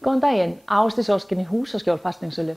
Góðan daginn, Ásdís Óskin í Húsaskjól fasteignasölu.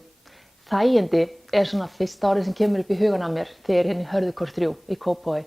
Þægindi svona fyrsta orðið sem kemur upp í hugan á mér þegar ég í Hörðukór 3 í Kópavogi.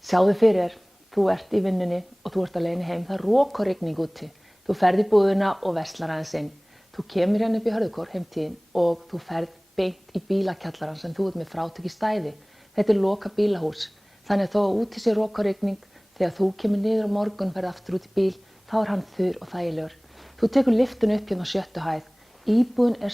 Sjáðu fyrir þér, þú ert í vinnunni og þú ert á leiðinni heim, það rok og rigning úti. Þú ferð í búðina og verslar aðeins inn. Þú kemur upp í Hörðukór heimtíðin og þú ferð beint í bílakjallarann sem þú ert með frátekið stæði. Þetta lokað bílahús. Þannig að þó úti sé rok og rigning, þegar þú kemur niður á morgun og ferð aftur út í bíl, þá hann þurr og þægilegur. Þú tekur liftun upp hérna á 7. hæð. Íbúðin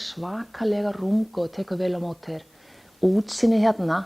svakalega rúmgóð og tekur vel á móti þér. Útsýnið hérna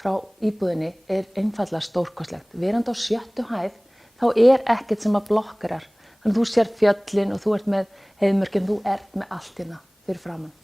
frá íbúðinni einfaldlega stórkostlegt. Verandi á 7. hæð, þá ekkert sem að blokkarar. Þannig að þú sér fjöllin og þú ert með heiðmörkin, þú ert með allt hérna fyrir framan.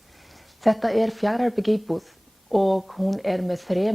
Þetta 4 herbergja íbúð og hún með 3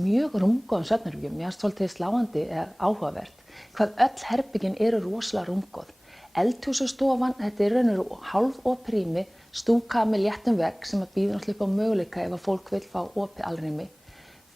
mjög rúmgóðum svefnherbergjum. Mér finnst svolítið sláandi eða áhugavert hvað öll herbergin rosalega rúmgóð. Eldhús og stofan, þetta raun og veru hálfopið rými, stúka með léttum vegg sem býður náttúrulega upp á möguleika ef að fólk vill fá opið alrými.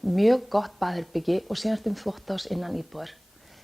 Mjög gott baðherbyggi og síðan þvottahús innan íbúðar.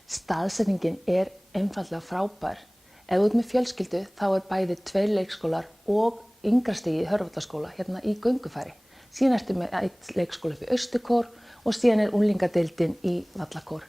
Staðsetningin einfaldlega frábær. Ef þú ert með fjölskyldu þá bæði 2 leikskólar og yngra stigið Hörvallaskóla hérna í göngufæri. Síðan ertu með 1 leikskóla upp í Austurkór og síðan unglingadeildin í Vallakór.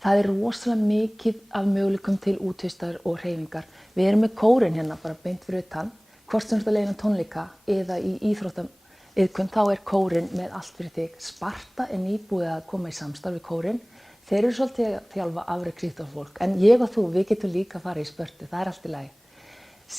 Það rosalega mikið af möguleikum til útvistar og hreyfingar. Við erum með kórinn hérna bara beint fyrir utan. Hvort sem þú ert að leiða tónleika eða í íþróttaiðkun, þá kórinn með allt fyrir þig. Sparta nýbúið að koma í samstarf við kórinn. Þeir eru svolítið að þjálfa afreksíþróttafólk, en ég og þú, við getum líka að fara í spörtu, það allt í lagi.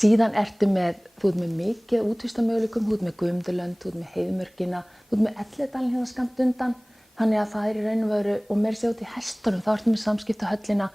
Síðan þú ert með mikið útvistarmöguleikum, þú ert með Guðmundulönd, þú ert með Heiðmörkina, þú ert með Elliðadalinn hérna skammt undan. Þannig að það í raun og veru, og meira segja út í hestunum, þá ertu með samskiptahöllina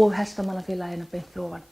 og hestamannafélagina beint fyrir ofan.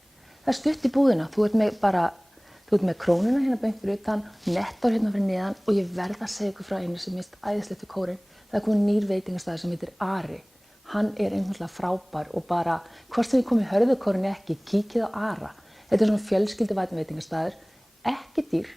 Það stutt í búðina, þú ert með Krónuna hérna beint fyrir utan, Nettor hérna fyrir neðan og ég verð að segja ykkur frá einu sem minnst æðislegt við kórinn. Það komið nýr veitingastæður sem heitir Ari. Hann einfaldlega frábær og bara, hvort sem við komum í Hörðukórinn ekki, kíkið á Ara. Þetta svona fjölskylduvænn veitingastæður, ekki dýr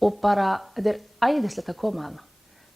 og bara, þetta æðislegt að koma þarna.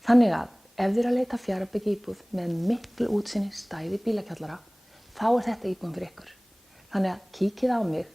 Þannig að ef þið að leita 4 herbergja íbúð með miklu útsýni, stæði bílakjallara, þá þetta íbúðin fyrir ykkur. Þannig að kíkið á mig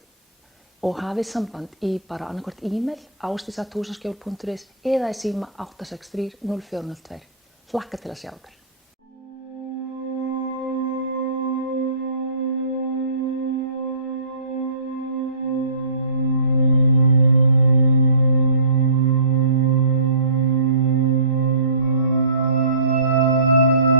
og hafið samband í bara annaðhvort e-mail ásdís@húsaskjól.is eða í síma 863 0402. Hlakka til að sjá ykkur.